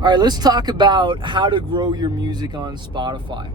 All right, let's talk about how to grow your music on Spotify.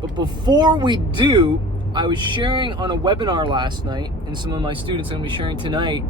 But before we do, I was sharing on a webinar last night, and some of my students are going to be sharing tonight,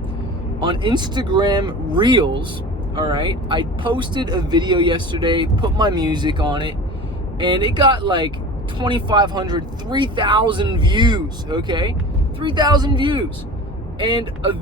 on Instagram Reels. All right, I posted a video yesterday, put my music on it, and it got like 2,500, 3,000 views, okay? 3,000 views. And a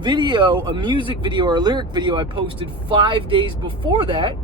music video or a lyric video I posted 5 days before that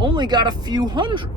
only got a few hundred.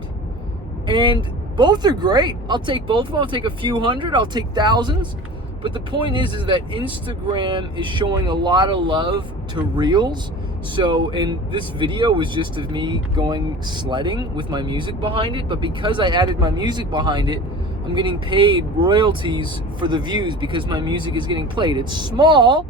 And both are great. I'll take both of them. I'll take a few hundred. I'll take thousands. But the point is that Instagram is showing a lot of love to Reels. So, and this video was just of me going sledding with my music behind it. But because I added my music behind it, I'm getting paid royalties for the views because my music is getting played. It's small,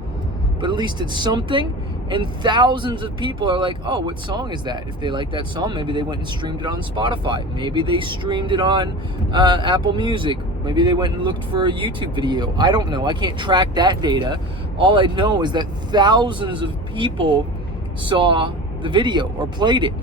but at least it's something. And thousands of people are like, oh, what song is that? If they like that song, maybe they went and streamed it on Spotify. Maybe they streamed it on Apple Music. Maybe they went and looked for a YouTube video. I don't know. I can't track that data. All I know is that thousands of people saw the video or played it.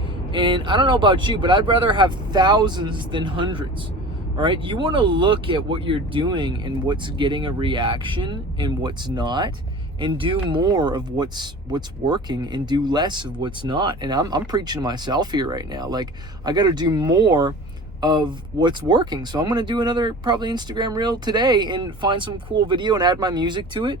And I don't know about you, but I'd rather have thousands than hundreds. All right? You want to look at what you're doing and what's getting a reaction and what's not, and do more of what's working and do less of what's not. And I'm preaching to myself here right now. Like, I got to do more of what's working. So I'm going to do another probably Instagram reel today and find some cool video and add my music to it,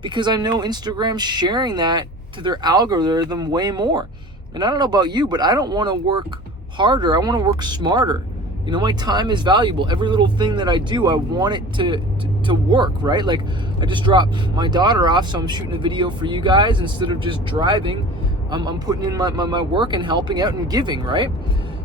because I know Instagram's sharing that to their algorithm way more. And I don't know about you, but I don't want to work harder. I want to work smarter. You know, my time is valuable. Every little thing that I do, I want it to work, right? Like, I just dropped my daughter off, so I'm shooting a video for you guys instead of just driving. I'm putting in my work and helping out and giving, right?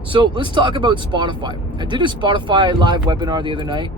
So let's talk about Spotify. I did a Spotify live webinar the other night,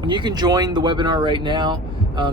and you can join the webinar right now.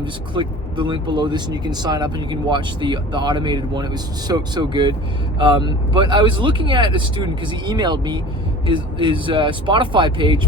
Just click the link below this and you can sign up and you can watch the automated one. It was so good. But I was looking at a student because he emailed me his Spotify page,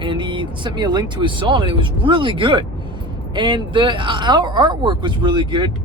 and he sent me a link to his song, and it was really good. And our artwork was really good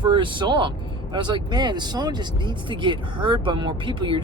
for his song. And I was like, man, the song just needs to get heard by more people. You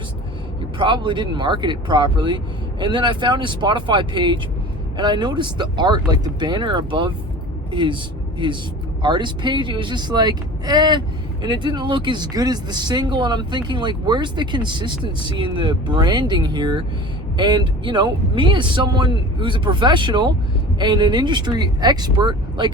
probably didn't market it properly. And then I found his Spotify page, and I noticed the art, like the banner above his artist page. It was just like, and it didn't look as good as the single. And I'm thinking, like, where's the consistency in the branding here? And, you know, me as someone who's a professional and an industry expert, like,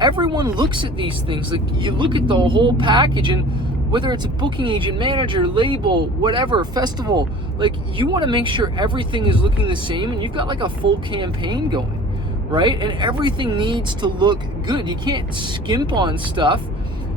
everyone looks at these things. Like, you look at the whole package, and whether it's a booking agent, manager, label, whatever, festival, like, you want to make sure everything is looking the same, and you've got like a full campaign going, right? And everything needs to look good. You can't skimp on stuff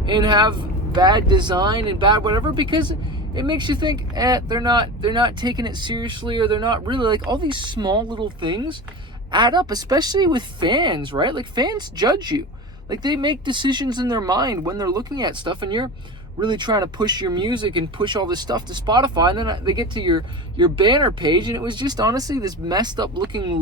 and have bad design and bad whatever, because it makes you think, they're not taking it seriously, or they're not really. Like, all these small little things add up, especially with fans, right? Like, fans judge you. Like, they make decisions in their mind when they're looking at stuff, and you're really trying to push your music and push all this stuff to Spotify, and then they get to your banner page, and it was just honestly this messed up looking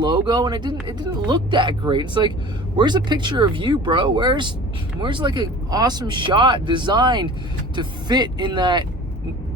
logo, and it didn't look that great. It's like, where's a picture of you, bro? Where's like an awesome shot designed to fit in that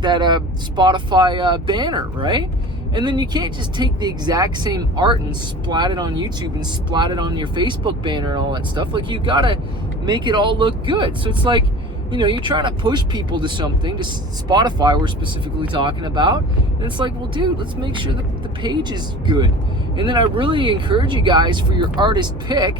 Spotify banner, right? And then you can't just take the exact same art and splat it on YouTube and splat it on your Facebook banner and all that stuff. Like, you gotta make it all look good. So it's like, you know, you're trying to push people to something, to Spotify we're specifically talking about, and it's like, well, dude, let's make sure that the page is good. And then I really encourage you guys, for your artist pick,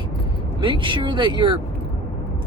make sure that you're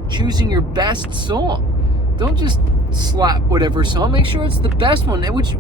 choosing your best song. Don't just slap whatever song. Make sure it's the best one, which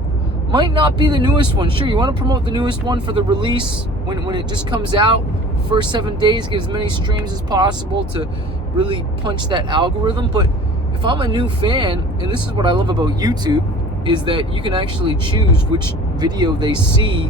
might not be the newest one. Sure, you want to promote the newest one for the release when it just comes out. First 7 days, get as many streams as possible to really punch that algorithm. But if I'm a new fan, and this is what I love about YouTube, is that you can actually choose which video they see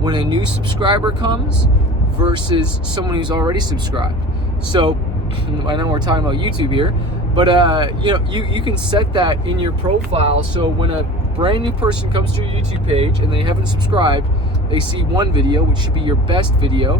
when a new subscriber comes versus someone who's already subscribed. So I know we're talking about YouTube here, but you know, you can set that in your profile, so when a brand new person comes to your YouTube page and they haven't subscribed, they see one video, which should be your best video,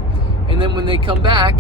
and then when they come back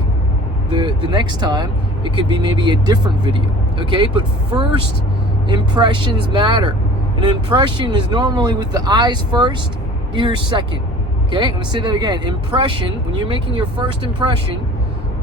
the next time, it could be maybe a different video, okay? But first impressions matter. An impression is normally with the eyes first ears second. Okay, I'm gonna say that again. Impression, when you're making your first impression,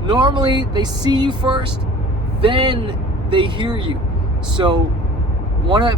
normally they see you first, then they hear you. So wanna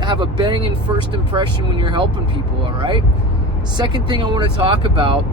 have a banging first impression when you're helping people, all right? Second thing I wanna talk about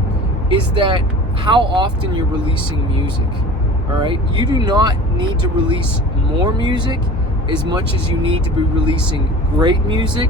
is that how often you're releasing music, all right? You do not need to release more music as much as you need to be releasing great music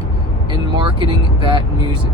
and marketing that music.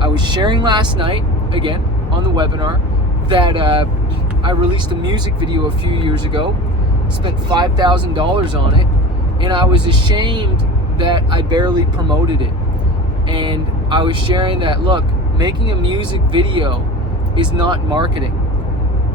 I was sharing last night, again, on the webinar, that I released a music video a few years ago, spent $5,000 on it, and I was ashamed that I barely promoted it. And I was sharing that, look, making a music video is not marketing.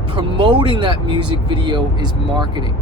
Promoting that music video is marketing.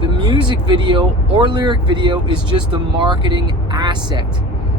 The music video or lyric video is just a marketing asset.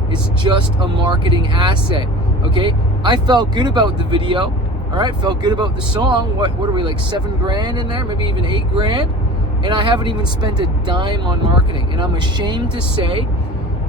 It's just a marketing asset, okay? I felt good about the video, all right? Felt good about the song. What are we, like $7,000 in there? Maybe even $8,000? And I haven't even spent a dime on marketing. And I'm ashamed to say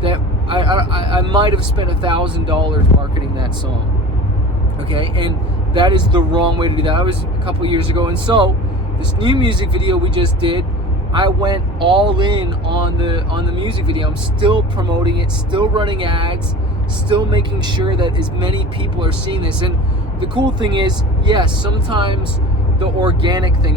that I might have spent $1,000 marketing that song, okay? And that is the wrong way to do that. That was a couple years ago. And so this new music video we just did, I went all in on the music video. I'm still promoting it, still running ads, still making sure that as many people are seeing this. And the cool thing is, yes, sometimes the organic thing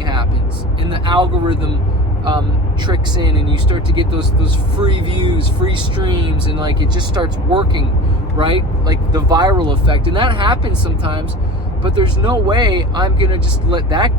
happens and the algorithm tricks in and you start to get those free views, free streams, and like it just starts working, right? Like the viral effect. And that happens sometimes, but there's no way I'm gonna just let that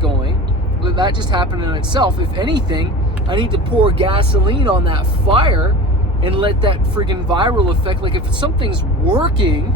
let that just happen in itself. If anything, I need to pour gasoline on that fire and let that friggin' viral effect, like if something's working,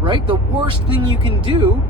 right, the worst thing you can do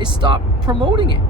is stop promoting it.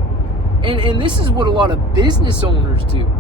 And this is what a lot of business owners do.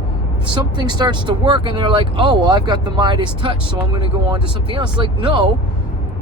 Something starts to work and they're like, oh, well, I've got the Midas touch, so I'm gonna go on to something else. Like, no,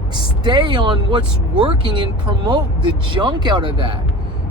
stay on what's working and promote the junk out of that.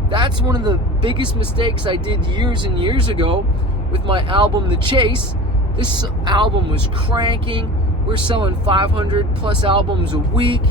That's one of the biggest mistakes I did years and years ago with my album, The Chase. This album was cranking. We're selling 500 plus albums a week.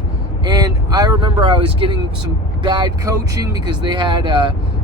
And I remember I was getting some bad coaching because they had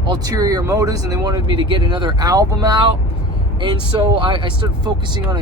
ulterior motives and they wanted me to get another album out. And so I started focusing on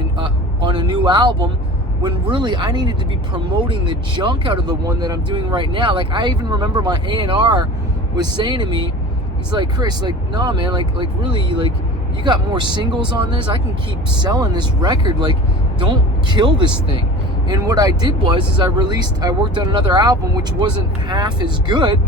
a new album when really I needed to be promoting the junk out of the one that I'm doing right now. Like I even remember my A&R was saying to me, he's like, Chris, like, no, man, like really, like, you got more singles on this. I can keep selling this record. Like, don't kill this thing. And what I did was I worked on another album, which wasn't half as good,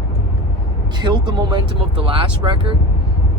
killed the momentum of the last record,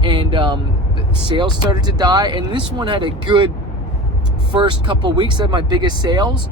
and the sales started to die. And this one had a good first couple weeks. I had my biggest sales,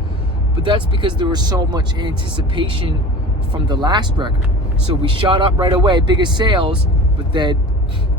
but that's because there was so much anticipation from the last record. So we shot up right away, biggest sales, but that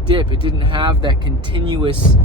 dip, it didn't have that continuous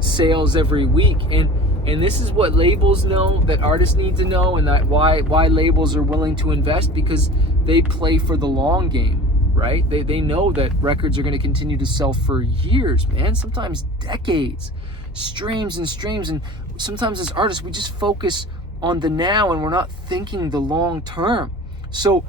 sales every week. And this is what labels know, that artists need to know, and that why labels are willing to invest, because they play for the long game, right? They know that records are going to continue to sell for years, man, sometimes decades, streams and streams. And sometimes as artists, we just focus on the now and we're not thinking the long term. So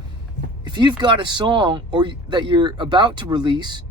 if you've got a song or that you're about to release,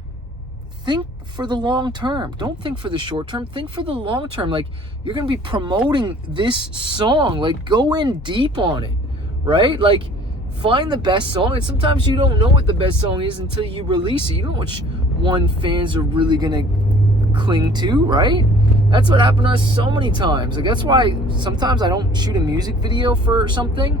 think for the long term. Don't think for the short term. Think for the long term. Like, you're going to be promoting this song. Like, go in deep on it, right? Like, find the best song. And sometimes you don't know what the best song is until you release it. You don't know which one fans are really going to cling to, right? That's what happened to us so many times. Like, that's why sometimes I don't shoot a music video for something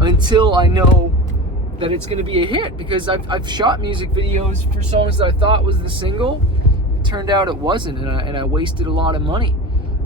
until I know that it's going to be a hit, because I've shot music videos for songs that I thought was the single. It turned out it wasn't, and I wasted a lot of money.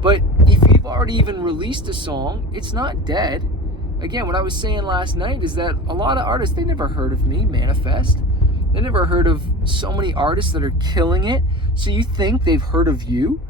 But if you've already even released a song, it's not dead. Again, what I was saying last night is that a lot of artists, they never heard of me, Manifest. They never heard of so many artists that are killing it. So you think they've heard of you?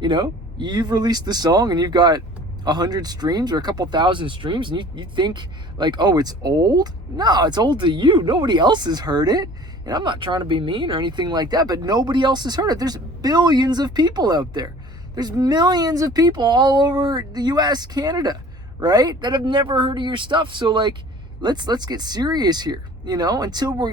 You know, you've released the song and you've got 100 streams or a couple thousand streams, and you think like, oh, it's old? No, it's old to you. Nobody else has heard it. And I'm not trying to be mean or anything like that, but nobody else has heard it. There's billions of people out there. There's millions of people all over the US, Canada, right, that have never heard of your stuff. So like, let's get serious here. until we're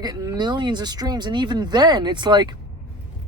getting millions of streams. And even then, it's like,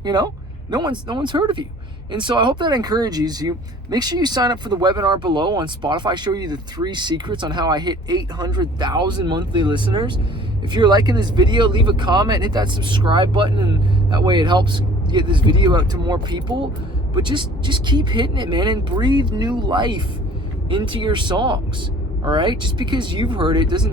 no one's heard of you. And so I hope that encourages you. Make sure you sign up for the webinar below on Spotify. I show you the 3 secrets on how I hit 800,000 monthly listeners. If you're liking this video, leave a comment, hit that subscribe button, and that way it helps get this video out to more people. But just keep hitting it, man, and breathe new life into your songs. All right? Just because you've heard it doesn't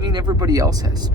mean everybody else has.